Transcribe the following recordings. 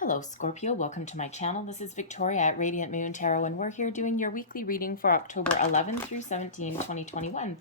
Hello, Scorpio. Welcome to my channel. This is Victoria at Radiant Moon Tarot, and we're here doing your weekly reading for October 11 through 17, 2021.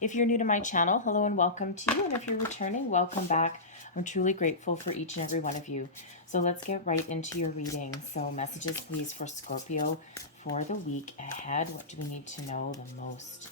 If you're new to my channel, hello and welcome to you. And if you're returning, welcome back. I'm truly grateful for each and every one of you. So let's get right into your reading. So messages, please, for Scorpio for the week ahead. What do we need to know the most?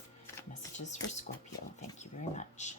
Messages for Scorpio. Thank you very much.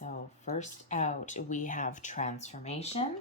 So first out, we have transformation,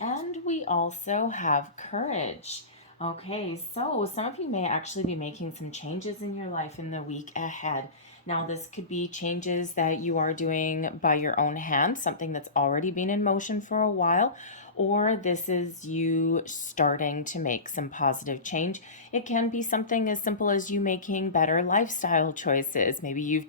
and we also have courage. Okay, so some of you may actually be making some changes in your life in the week ahead. Now, this could be changes that you are doing by your own hand, something that's already been in motion for a while, or this is you starting to make some positive change. It can be something as simple as you making better lifestyle choices. Maybe you've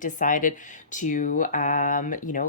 decided to,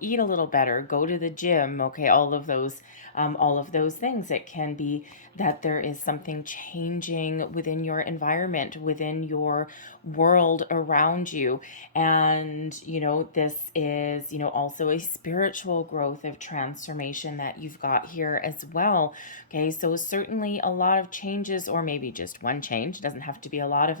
eat a little better, go to the gym. Okay, all of those things. It can be that there is something changing within your environment, within your world around you. And, this is, also a spiritual growth of transformation that you've got here as well. Okay, so certainly a lot of changes, or maybe just one change, it doesn't have to be a lot of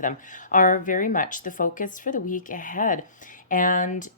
them, are very much the focus for the week ahead. And,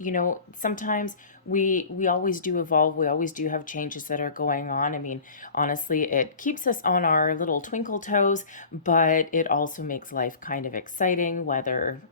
sometimes we always do evolve. We always do have changes that are going on. I mean, honestly, it keeps us on our little twinkle toes, but it also makes life kind of exciting, whether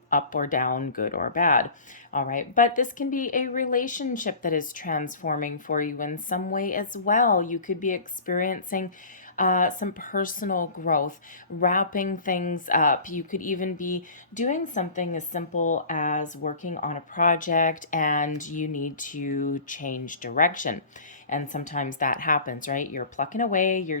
up or down, good or bad. All right. But this can be a relationship that is transforming for you in some way as well. You could be experiencing some personal growth, wrapping things up. You could even be doing something as simple as working on a project and you need to change direction. And sometimes that happens, right? You're plucking away, you're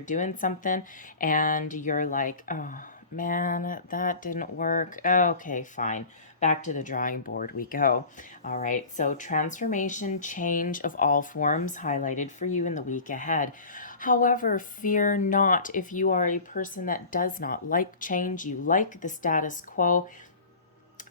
doing something, and you're like, oh, man, that didn't work. Okay, fine. Back to the drawing board we go. All right, so transformation, change of all forms highlighted for you in the week ahead. However, fear not if you are a person that does not like change, you like the status quo,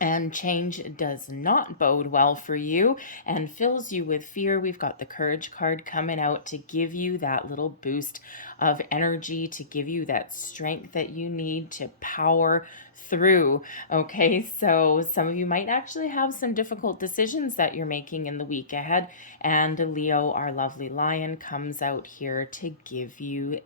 and change does not bode well for you and fills you with fear. We've got the courage card coming out to give you that little boost of energy, to give you that strength that you need to power through. Okay, so some of you might actually have some difficult decisions that you're making in the week ahead, and Leo, our lovely lion, comes out here to give you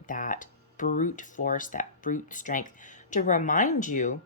that brute force, that brute strength, to remind you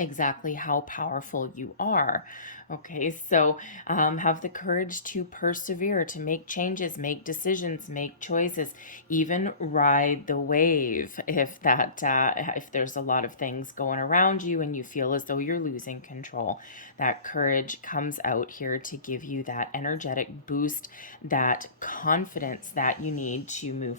exactly how powerful you are. Okay, so have the courage to persevere, to make changes, make decisions, make choices, even ride the wave if there's a lot of things going around you and you feel as though you're losing control. That courage comes out here to give you that energetic boost, that confidence that you need to move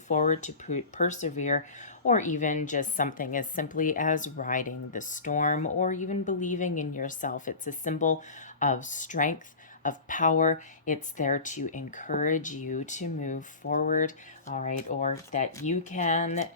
forward, to persevere, or even just something as simply as riding the storm, or even believing in yourself. It's a symbol of strength, of power. It's there to encourage you to move forward, all right, or that you can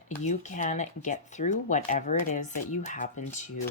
get through whatever it is that you happen to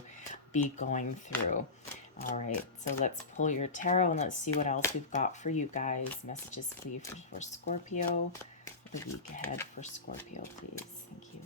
be going through. All right, so let's pull your tarot and let's see what else we've got for you guys. Messages, please, for Scorpio. The week ahead for Scorpio, please. Thank you.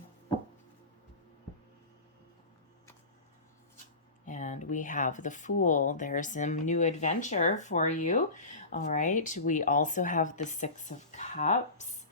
And we have the Fool. There's some new adventure for you. All right. We also have the Six of Cups.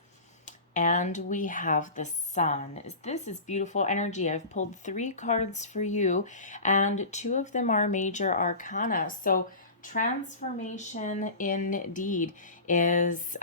And we have the Sun. This is beautiful energy. I've pulled 3 cards for you, and 2 of them are major arcana. So transformation indeed is,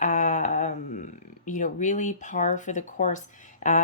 really par for the course.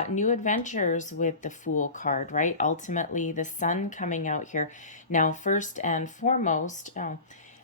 New adventures with the Fool card, right? Ultimately, the Sun coming out here. Now, first and foremost,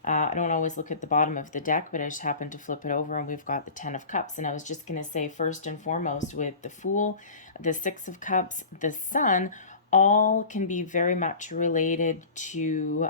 I don't always look at the bottom of the deck, but I just happened to flip it over and we've got the 10 of Cups. And I was just going to say, first and foremost, with the Fool, the Six of Cups, the Sun, all can be very much related to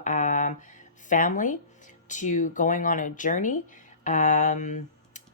family, to going on a journey.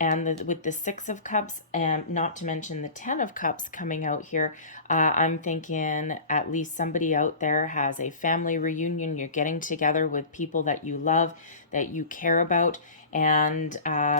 And with the Six of Cups, and not to mention the 10 of Cups coming out here, I'm thinking at least somebody out there has a family reunion. You're getting together with people that you love, that you care about, and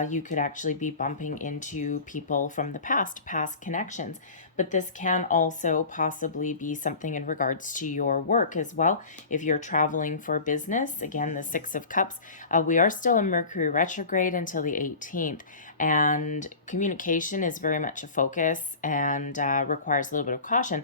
you could actually be bumping into people from the past connections. But this can also possibly be something in regards to your work as well. If you're traveling for business, again, the Six of Cups, we are still in Mercury retrograde until the 18th. And communication is very much a focus and requires a little bit of caution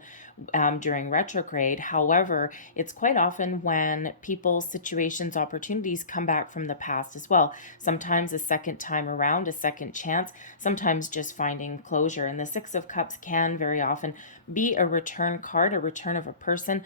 during retrograde. However, it's quite often when people, situations, opportunities come back from the past as well. Sometimes a second time around, a second chance, sometimes just finding closure. And the Six of Cups can very often be a return card, a return of a person,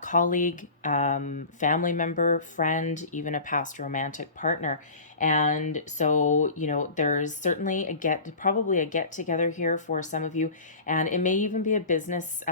colleague, family member, friend, even a past romantic partner. And so, there's certainly probably a get together here for some of you, and it may even be a business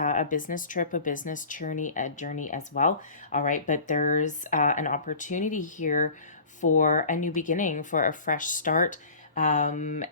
trip, a business journey, as well. All right, but there's an opportunity here for a new beginning, for a fresh start. And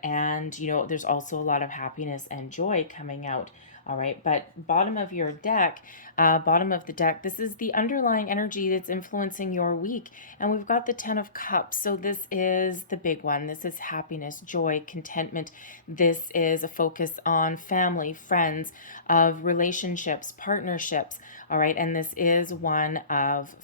there's also a lot of happiness and joy coming out. All right, but bottom of the deck, this is the underlying energy that's influencing your week. And we've got the Ten of Cups. So this is the big one. This is happiness, joy, contentment. This is a focus on family, friends, of relationships, partnerships. All right, and this is one of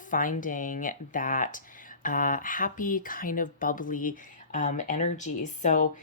finding that happy, kind of bubbly energy. So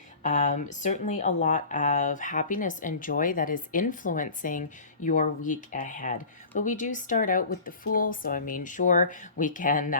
certainly a lot of happiness and joy that is influencing your week ahead. But we do start out with the Fool, so I mean, sure, we can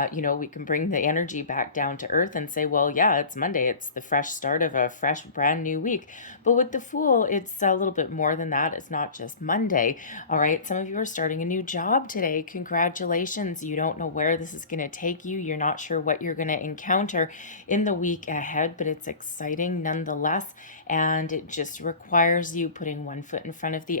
we can bring the energy back down to earth and say, well, yeah, it's Monday, it's the fresh start of a fresh brand new week. But with the Fool, it's a little bit more than that. It's not just Monday. All right, some of you are starting a new job today. Congratulations. You don't know where this is going to take you. You're not sure what you're going to encounter in the week ahead, but it's exciting nonetheless, and it just requires you putting one foot in front of the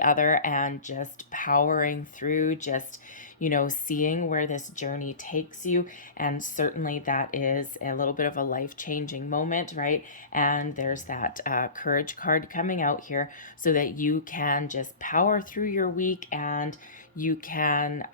other and just powering through, just seeing where this journey takes you. And certainly that is a little bit of a life-changing moment, right? And there's that courage card coming out here so that you can just power through your week, and you can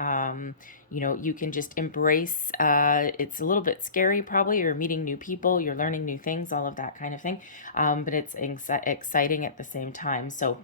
you can just embrace, it's a little bit scary probably, you're meeting new people, you're learning new things, all of that kind of thing, but it's exciting at the same time. So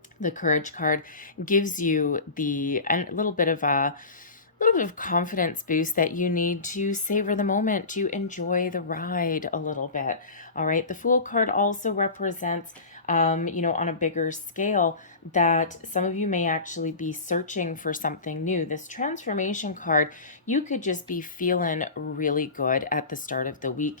the courage card gives you a little bit of confidence boost that you need to savor the moment, to enjoy the ride a little bit. All right. The Fool card also represents, on a bigger scale, that some of you may actually be searching for something new. This transformation card, you could just be feeling really good at the start of the week,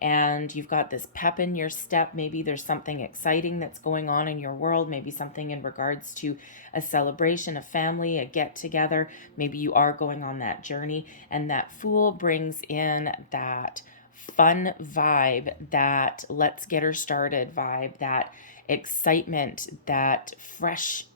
and you've got this pep in your step. Maybe there's something exciting that's going on in your world, maybe something in regards to a celebration, a family, a get together. Maybe you are going on that journey, and that Fool brings in that fun vibe, that let's get her started vibe, that excitement, that fresh,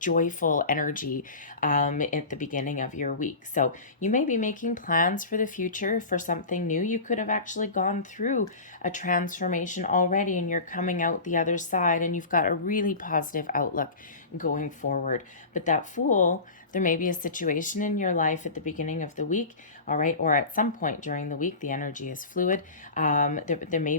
joyful energy at the beginning of your week. So you may be making plans for the future for something new. You could have actually gone through a transformation already, and you're coming out the other side, and you've got a really positive outlook going forward. But that Fool, there may be a situation in your life at the beginning of the week, all right, or at some point during the week. The energy is fluid. There may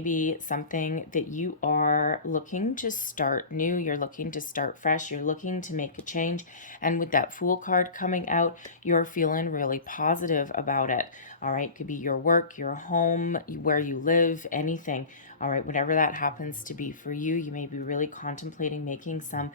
be something that you are looking to start new. You're looking to start fresh. You're looking to make a change. And with that Fool card coming out, you're feeling really positive about it. All right, could be your work, your home, where you live, anything. All right, whatever that happens to be for you, you may be really contemplating making some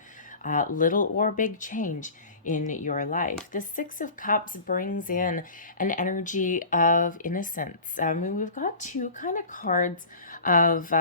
little or big change in your life. The Six of Cups brings in an energy of innocence. We've got two kind of cards of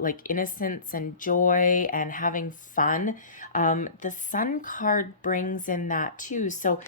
like innocence and joy and having fun. The Sun card brings in that too. So,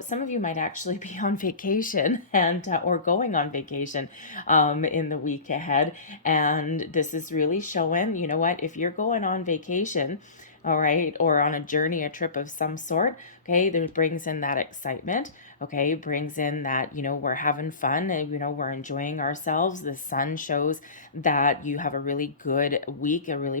some of you might actually be on vacation and or going on vacation in the week ahead. And this is really showing, if you're going on vacation, all right, or on a journey, a trip of some sort, okay, there brings in that excitement, okay, brings in that, we're having fun and, we're enjoying ourselves. The Sun shows that you have a really good week, a really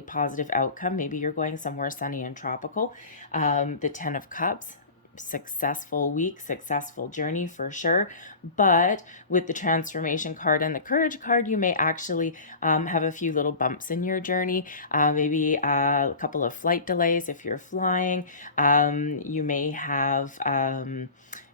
positive outcome. Maybe you're going somewhere sunny and tropical. The Ten of Cups, successful week, successful journey for sure. But with the transformation card and the courage card, you may actually have a few little bumps in your journey, maybe a couple of flight delays if you're flying. You may have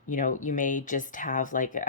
you may just have like like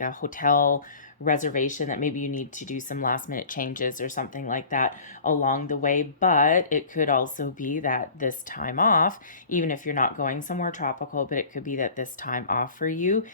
a hotel reservation that maybe you need to do some last minute changes or something like that along the way. But it could also be that this time off, even if you're not going somewhere tropical, but it could be that this time off for you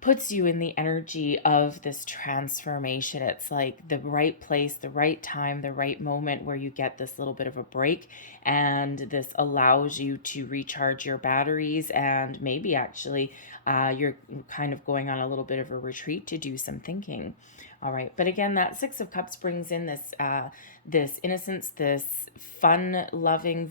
puts you in the energy of this transformation. It's like the right place, the right time, the right moment where you get this little bit of a break, and this allows you to recharge your batteries, and maybe actually you're kind of going on a little bit of a retreat to do some thinking. All right, but again, that Six of Cups brings in this innocence, this fun loving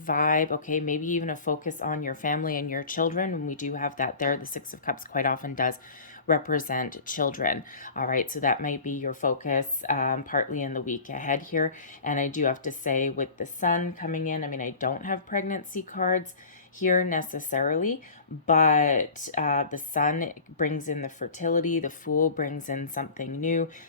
vibe. Okay, maybe even a focus on your family and your children, and we do have that there. The Six of Cups quite often does represent children. All right, so that might be your focus partly in the week ahead here. And I do have to say, with the sun coming in, I mean, I don't have pregnancy cards here necessarily, but the sun brings in the fertility, the Fool brings in something new.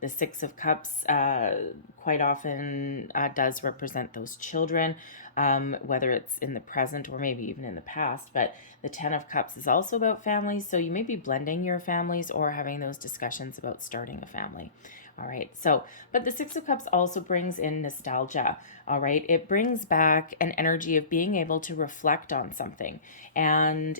The Six of Cups quite often does represent those children, whether it's in the present or maybe even in the past. But the Ten of Cups is also about families, so you may be blending your families or having those discussions about starting a family. All right, so, but the Six of Cups also brings in nostalgia. All right, it brings back an energy of being able to reflect on something. And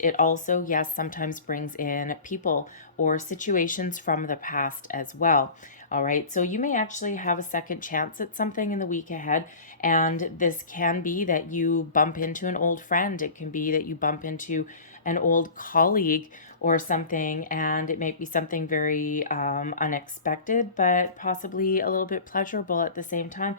it also, yes, sometimes brings in people or situations from the past as well. All right, so you may actually have a second chance at something in the week ahead. And this can be that you bump into an old friend. It can be that you bump into an old colleague or something, and it may be something very unexpected, but possibly a little bit pleasurable at the same time.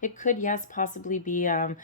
It could, yes, possibly be an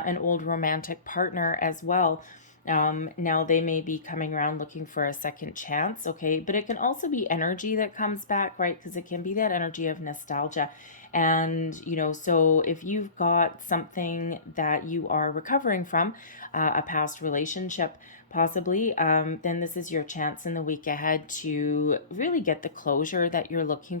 old romantic partner as well. Now they may be coming around looking for a second chance, okay? But it can also be energy that comes back, right? Because it can be that energy of nostalgia. And, so if you've got something that you are recovering from, a past relationship, possibly, then this is your chance in the week ahead to really get the closure that you're looking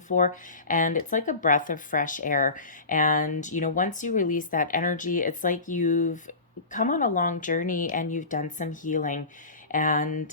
for. And it's like a breath of fresh air. And, once you release that energy, it's like you've come on a long journey and you've done some healing, and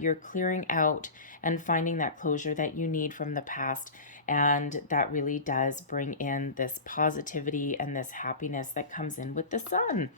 you're clearing out and finding that closure that you need from the past. And that really does bring in this positivity and this happiness that comes in with the sun.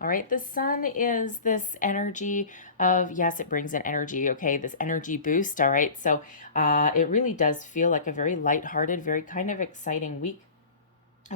All right, the sun is this energy of, yes, it brings in energy, okay, this energy boost. All right, so it really does feel like a very lighthearted, very kind of exciting week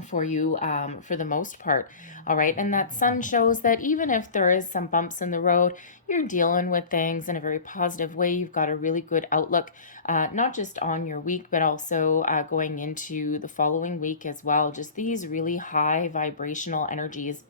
for you for the most part. All right, and that sun shows that even if there is some bumps in the road, you're dealing with things in a very positive way. You've got a really good outlook, not just on your week, but also going into the following week as well. Just these really high vibrational energies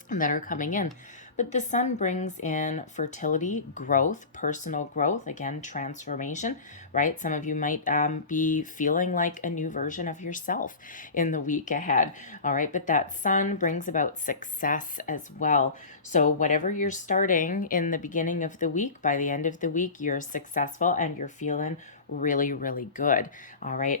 that are coming in. But the sun brings in fertility, growth, personal growth, again, transformation, right? Some of you might be feeling like a new version of yourself in the week ahead, all right? But that sun brings about success as well. So whatever you're starting in the beginning of the week, by the end of the week, you're successful and you're feeling really, really good. All right.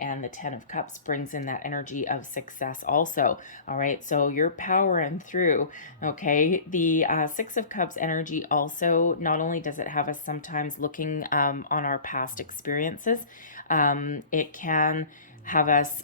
And the Ten of Cups brings in that energy of success also. All right. So you're powering through. Okay. The Six of Cups energy also, not only does it have us sometimes looking on our past experiences, it can have us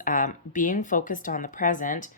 being focused on the present,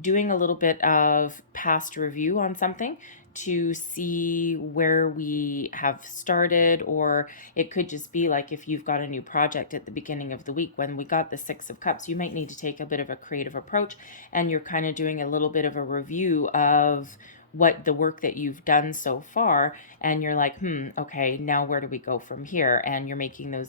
doing a little bit of past review on something to see where we have started. Or it could just be like, if you've got a new project at the beginning of the week, when we got the Six of Cups, you might need to take a bit of a creative approach, and you're kind of doing a little bit of a review of what the work that you've done so far, and you're like, okay, now where do we go from here? And you're making those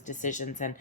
decisions, and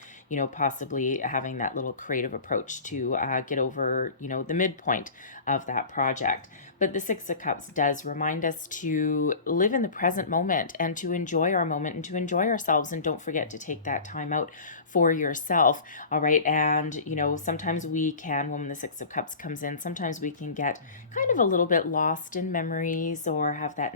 possibly having that little creative approach to get over the midpoint of that project. But the Six of Cups does remind us to live in the present moment and to enjoy our moment and to enjoy ourselves, and don't forget to take that time out for yourself. All right. And sometimes we can, when the Six of Cups comes in, sometimes we can get kind of a little bit lost in memory memories or have that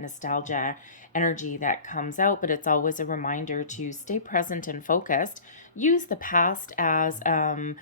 nostalgia energy that comes out, but it's always a reminder to stay present and focused. Use the past as a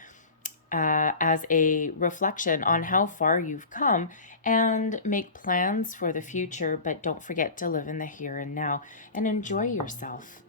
reflection on how far you've come and make plans for the future, but don't forget to live in the here and now and enjoy yourself.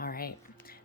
All right.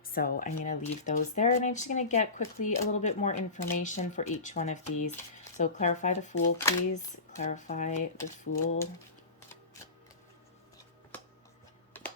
So I'm going to leave those there, and I'm just going to get quickly a little bit more information for each one of these. So clarify the Fool, please. Clarify the Fool.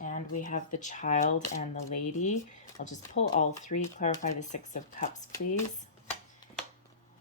And we have the Child and the Lady. I'll just pull all three. Clarify the Six of Cups, please.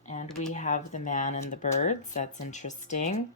And we have the Man and the Birds. That's interesting.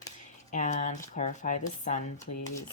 And clarify the Sun, please.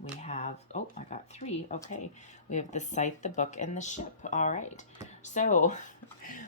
We have, oh, I got three. Okay. We have the Scythe, the Book, and the Ship. All right. So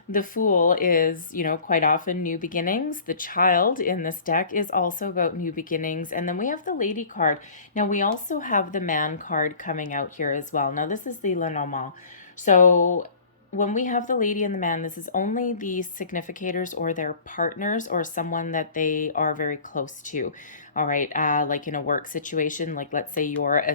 the Fool is, quite often new beginnings. The Child in this deck is also about new beginnings. And then we have the Lady card. Now, we also have the Man card coming out here as well. Now, this is the Lenormand. So when we have the Lady and the Man, this is only the significators or their partners or someone that they are very close to. All right, like in a work situation, like let's say you're a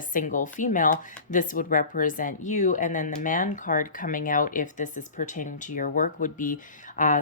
single female, this would represent you. And then the Man card coming out, if this is pertaining to your work, would be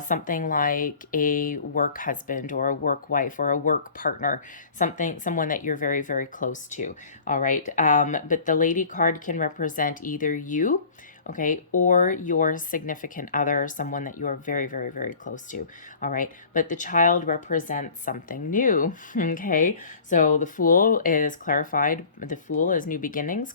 something like a work husband or a work wife or a work partner, someone that you're very, very close to. All right, but the Lady card can represent either you, okay, or your significant other, someone that you're very, very, very close to. All right, but the Child represents something new. Okay, so the Fool is clarified. The Fool is new beginnings,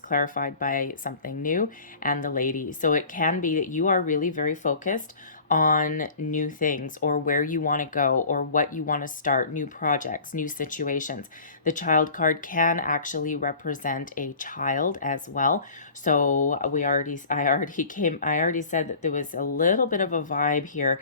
clarified by something new, and the Lady. So it can be that you are really very focused on new things or where you want to go or what you want to start, new projects, new situations. The Child card can actually represent a child as well. So I already said that there was a little bit of a vibe here,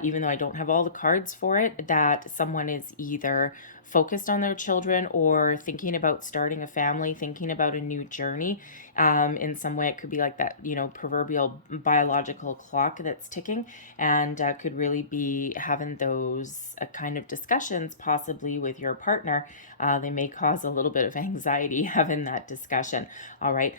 even though I don't have all the cards for it, that someone is either focused on their children or thinking about starting a family, thinking about a new journey. In some way, it could be like that, proverbial biological clock that's ticking, and could really be having those kind of discussions possibly with your partner. They may cause a little bit of anxiety having that discussion. All right.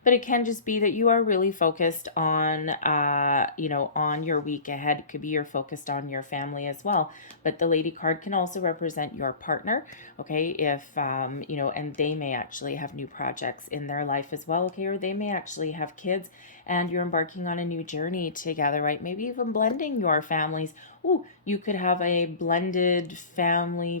But it can just be that you are really focused on, on your week ahead. It could be you're focused on your family as well. But the Lady card can also represent your partner. Okay. If, and they may actually have new projects in their life as well. Okay. Or they may actually have kids and you're embarking on a new journey together, right? Maybe even blending your families. Ooh, you could have a blended family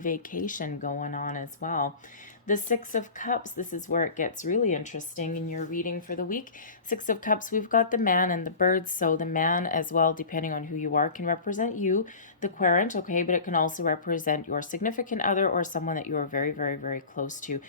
vacation going on as well. The Six of Cups, this is where it gets really interesting in your reading for the week. Six of Cups, we've got the Man and the Birds. So the Man as well, depending on who you are, can represent you, the querent, okay, but it can also represent your significant other or someone that you are very, very, very close to,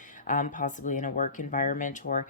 possibly in a work environment or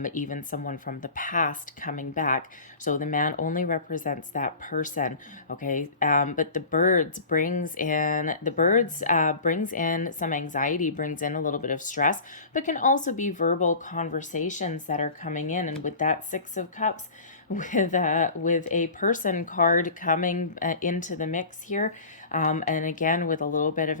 even someone from the past coming back. So the Man only represents that person, okay, but the Birds brings in some anxiety, brings in a little bit of stress, but can also be verbal conversations that are coming in. And with that Six of Cups, with a person card coming into the mix here, and again with a little bit of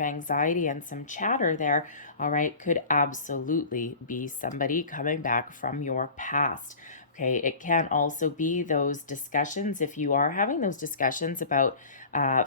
anxiety and some chatter there, all right, could absolutely be somebody coming back from your past. Okay, it can also be those discussions, if you are having those discussions about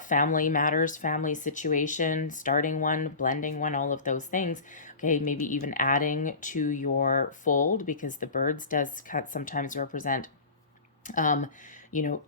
family matters, family situation, starting one, blending one, all of those things. Okay, maybe even adding to your fold, because the Birds does sometimes represent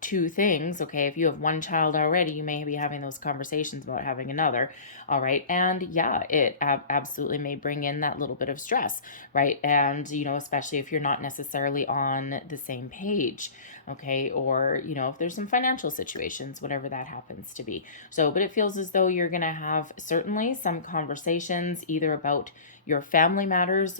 two things. Okay, if you have one child already, you may be having those conversations about having another. All right, and yeah, it absolutely may bring in that little bit of stress, right? And especially if you're not necessarily on the same page, okay, or if there's some financial situations, whatever that happens to be. So, but it feels as though you're gonna have certainly some conversations either about your family matters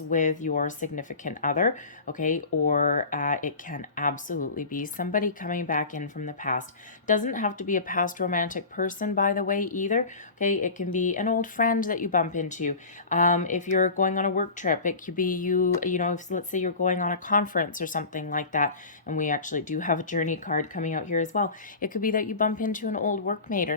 with your significant other, okay? Or it can absolutely be somebody coming back in from the past. Doesn't have to be a past romantic person, by the way, either, okay? It can be an old friend that you bump into. If you're going on a work trip, it could be you know, if, let's say you're going on a conference or something like that, and we actually do have a journey card coming out here as well. It could be that you bump into an old workmate or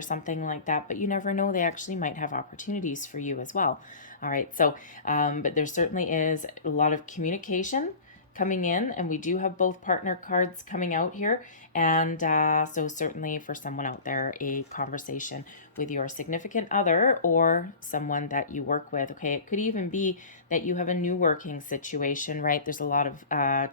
something like that, but you never know, they actually might have opportunities for you as well. All right, so, but there certainly is a lot of communication coming in, and we do have both partner cards coming out here, and so certainly for someone out there, a conversation with your significant other or someone that you work with. Okay, it could even be that you have a new working situation, right? There's a lot of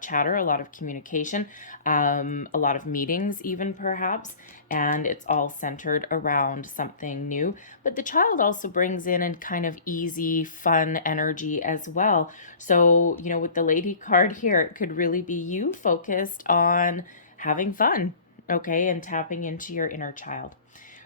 chatter, a lot of communication, a lot of meetings even perhaps, and it's all centered around something new. But the child also brings in a kind of easy, fun energy as well. So, you know, with the lady card here, it could really be you focused on having fun, okay, and tapping into your inner child.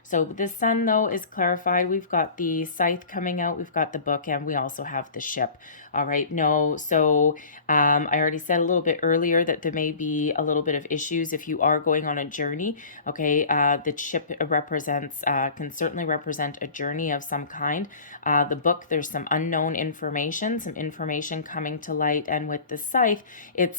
So the sun, though, is clarified. We've got the scythe coming out. We've got the book, and we also have the ship. All right. No, so I already said a little bit earlier that there may be a little bit of issues if you are going on a journey. Okay. The ship represents, can certainly represent a journey of some kind. The book, there's some unknown information, some information coming to light. And with the scythe, it's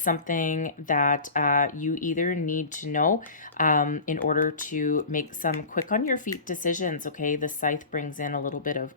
something that you either need to know in order to make some quick on your feet decisions. Okay, the scythe brings in a little bit of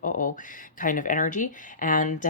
kind of energy, and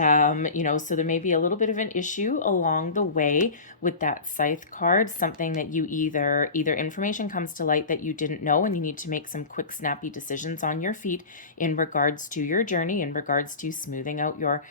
you know, so there may be a little bit of an issue along the way with that scythe card, something that you either information comes to light that you didn't know, and you need to make some quick snappy decisions on your feet in regards to your journey, in regards to smoothing out your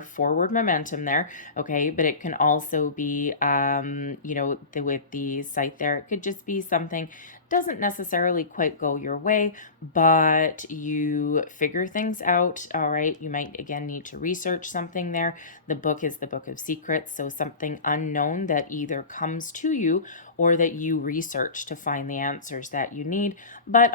forward momentum there. Okay, but it can also be you know, with the scythe there, it could just be something doesn't necessarily quite go your way, but you figure things out. All right, you might again need to research something there. The book is the book of secrets, so something unknown that either comes to you or that you research to find the answers that you need. But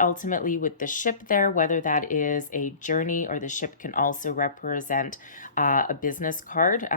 ultimately with the ship there, whether that is a journey or the ship can also represent a business card,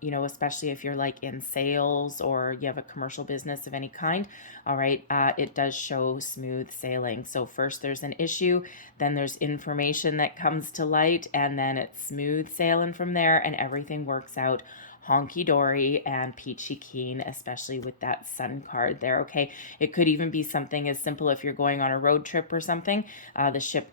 you know, especially if you're like in sales or you have a commercial business of any kind. All right, it does show smooth sailing. So first there's an issue, then there's information that comes to light, and then it's smooth sailing from there, and everything works out honky-dory and peachy keen, especially with that sun card there. Okay, it could even be something as simple if you're going on a road trip or something. The ship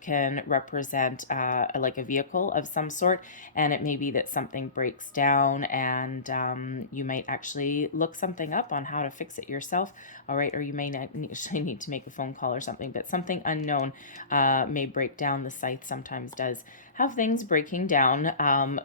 can represent like a vehicle of some sort, and it may be that something breaks down, and you might actually look something up on how to fix it yourself. All right, or you may not actually need to make a phone call or something, but something unknown may break down. The scythe sometimes does have things breaking down,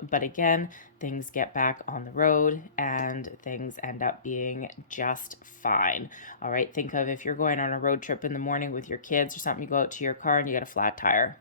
but again, things get back on the road and things end up being just fine. All right, think of if you're going on a road trip in the morning with your kids or something, you go out to your car and you get a flat tire.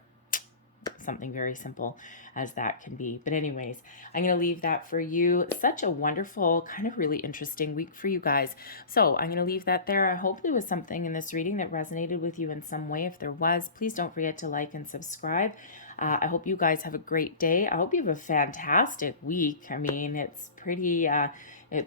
Something very simple as that can be. But anyways, I'm going to leave that for you. Such a wonderful, kind of really interesting week for you guys. So I'm going to leave that there. I hope there was something in this reading that resonated with you in some way. If there was, please don't forget to like and subscribe. I hope you guys have a great day. I hope you have a fantastic week. I mean, it's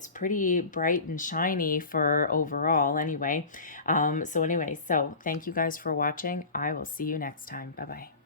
pretty bright and shiny for overall anyway. So thank you guys for watching. I will see you next time. Bye-bye.